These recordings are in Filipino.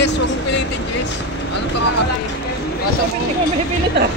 Jess, huwag mong pilitin, Jess. Ano ka makapi? Basta mo. Hindi ko mahipilit ah.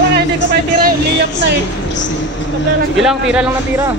Wala, hindi ko maitira. Liyap na eh. Sige lang, tira lang na tira.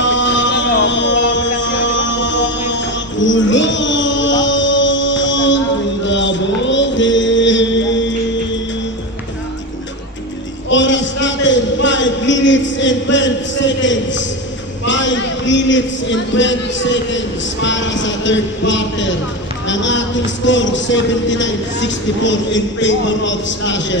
Oras natin, 5 minutes and 12 seconds. 5 minutes and 12 seconds para sa third quarter. Ang ating score, 79-64 in favor of Slasher.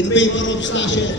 In favor of Slasher.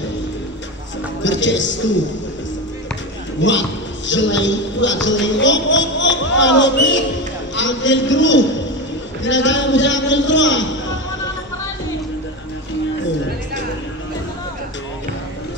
Purchase 2. What shall I? Alipit! Uncle Drew! Ginagaya mo si Uncle Drew ah!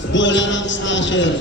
Bola ng Slasher.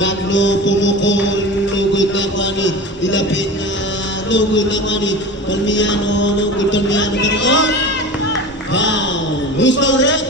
Magno pumukol, lugod na panit. Dilapit na lugod na panit. Palmiano, lugod Palmiano. Pero wow! Who's the red?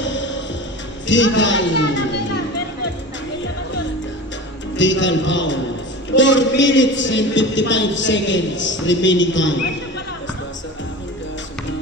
Tikal foul. 4 minutes and 55 seconds remaining time.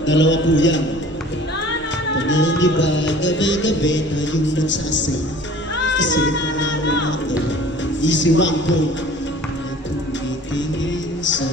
Dalawa po yan. Panagi ba gabi-gabi na yung nagsasay? Kasi naman ako, easy 1 point. Na tumitingin sa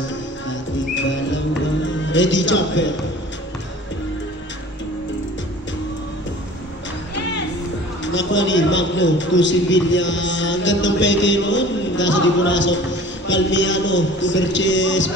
ating dalawa. Ready, jumper. Nakuha ni Magno, to Sevilla. Ang gandang peke noon. Nasa di punasok. Palmiano, to Purchase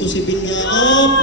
to Sevilla.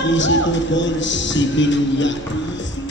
Easy 2 points, Sevilla.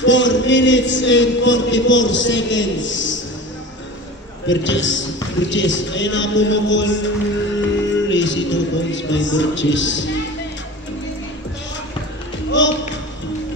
4 minutes and 44 seconds. Purchase. Ayun na pumukol. Easy 2 points by Purchase.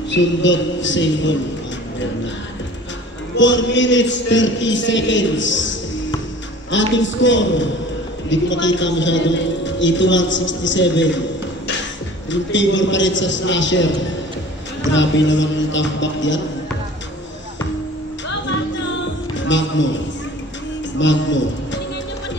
Sundot, same ball. 4 minutes 30 seconds. Ating score, hindi ko makita masyadong 81-67. In favor pa rin sa Slasher. Grabe naman yung comeback yan.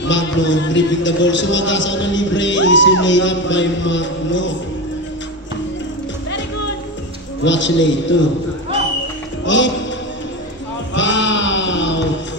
Magno, gripping the ball. Sumagasa na libre. Easy layup by Magno. Watch lay 2.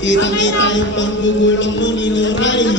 Kitang-kita yung panggugulang mo ni Noray.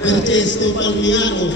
Verches to Palmiano.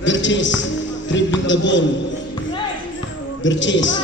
Verches, dribbling the ball. Verches,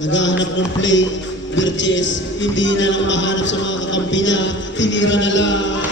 naghahanap ng play. Verches, hindi na lang mahanap sa mga kakampi niya. Tinira na lang.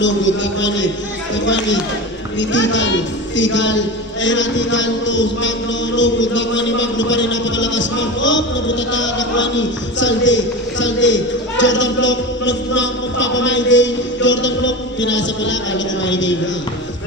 Longgo, Kapani, ni Tikal. Ayun ang Tikal to Magno, Longgo, Kapani, Magno pa rin napakalakas. Nabutata, Kapani, Salde. Jordan Block, magpapamayday. Jordan Block, pinasa pala, kala ko mayday na.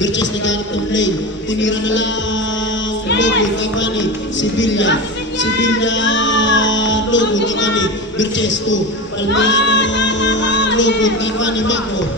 Verches naghanap ng play. Tinira na lang. Longgo, Kapani, Sevilla, Longgo, Kapani, Verches to Palmiano, Longgo, Kapani, Magno.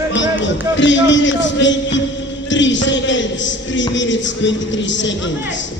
3 minutes 23 seconds. 3 minutes 23 seconds.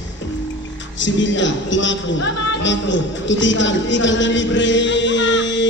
Sevilla to Magno to Tikal na libre.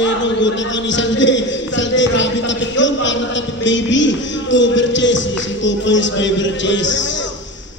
Longgo, Kapani, Salde, grabe tapik yun, parang tapik baby. To Verches, easy 2 points by Verches.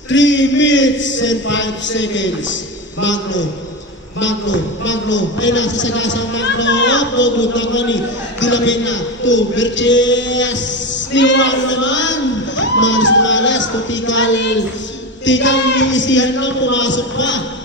3 minutes and 5 seconds. Magno, ay nasa sagasang Magno. Longgo, Kapani, dilapin na to Verches. Niwala naman. Malas to Tikal, niisihan lang, pumasok pa.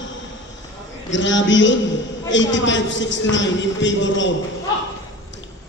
Grabe yun. 85-69 in favor of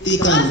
Tikal.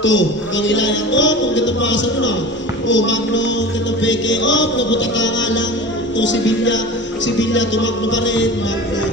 2. Pangilayan. Kung ganda pasa mo na. Magno, ganda peke. Nabuta ka nga lang. Sevilla, Magno pa rin. Magno,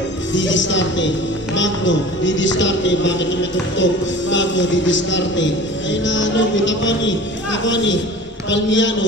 didiskarte. Bakit na may tuktok? Magno, didiskarte. Ay na, Kapani. Palmiano,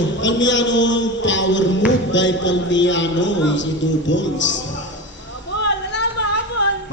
power move by Palmiano. Easy 2 points.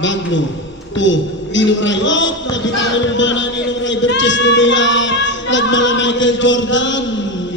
Magno. 2. Ninong Ray. Oh! Nabitawan yung bola ni Ninong Ray. Berches lumiyak. Nagmala Michael Jordan.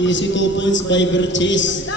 Easy 2 points by Berches.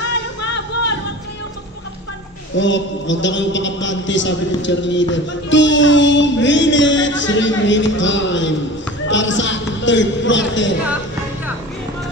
Oh, huwag na kayong pakapante, sabi ng cheerleader. 2 minutes remaining time para sa ating third quarter.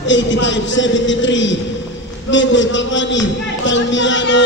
85-73. No goal, Cavani. Palmiano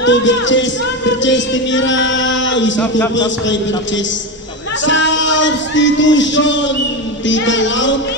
to Berches. Berches tinira. Easy 2 points by Berches. Substitution. Tigal out.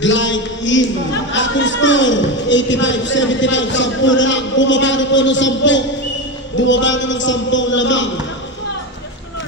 Glide in. Ating score, 85-75. 10 na lang. Bumaba na po ng 10. Bumaba na ng 10 lamang.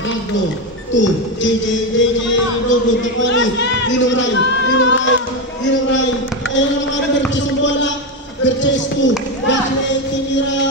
Magno. 2. JJ. Logo. Cavani. Ninong Ray. Ayun na naman. Berches ang bola. Berches 2. Bachelet. Tinira.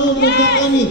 Logo. Cavani.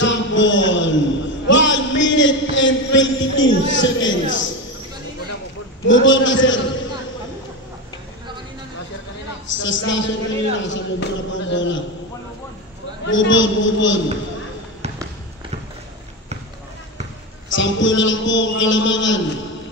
Jump ball. 1 minute and 22 seconds. Move on na, sir. Sa slasher kanina, sa move on na po ang bola. Move on. 10 na lang po ang kalamangan.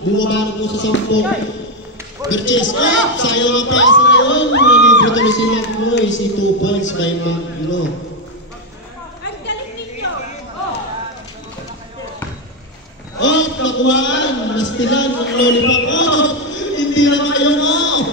Bumaba na po sa 10. Berches, sayang ang pasa na yun. Nalibre tuloy si Magno. Easy 2 points by Magno. Oh, pakuhaan, nastilan ang lollipop. Oh, hindi na kayo mo.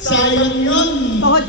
Sayang yun. Toho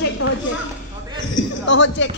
check.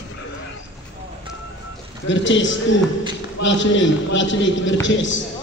Berches 2. Bachelet to Berches.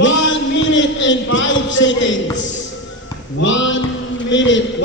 1 minute and 5 seconds. 1 minute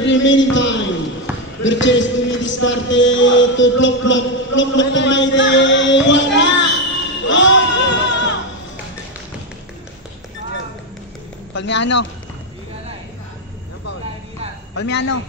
remaining time. Berches dumidiskarte to block to Maide. Wala. Palmiano,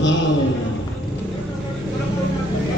foul.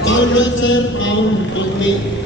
Foul, sir, foul, Palmi.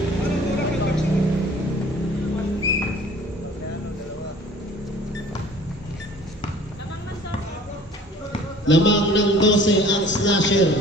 Lamang ng 12 ang slasher.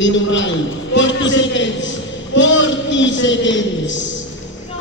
Ninong Ray. 40 seconds.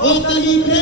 O, kalibre,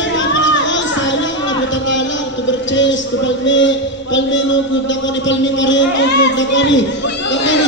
sayang, nabutatala. To Berches, to Palmi, no good na ko ni Palmi Moreno, good na ko ni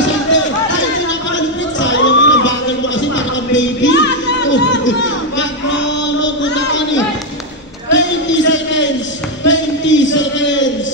Sante. Ay, ito napakalipit, sayang yun, ang bagal mo kasi parang baby. Magno, no good na ko ni 20 seconds.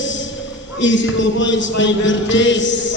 Easy 2 points by Berches.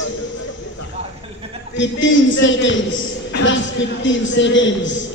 15 seconds. Last 15 seconds.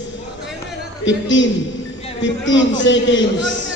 15 seconds.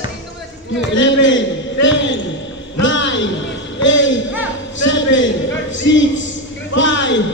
11, 10, 9, 8, 7, 6, 5,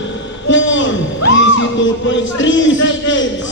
4. Easy 2 points. 3 seconds.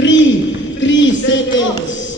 3 seconds.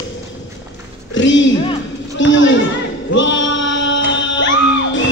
3, 2, 1.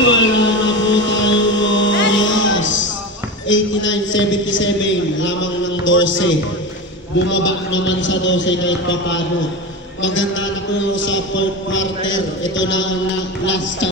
Wala na po tayong oras. 89-77. Lamang ng 12. Bumaba naman sa 12 kahit papano. Maganda na po sa fourth quarter. Ito na ang last chance.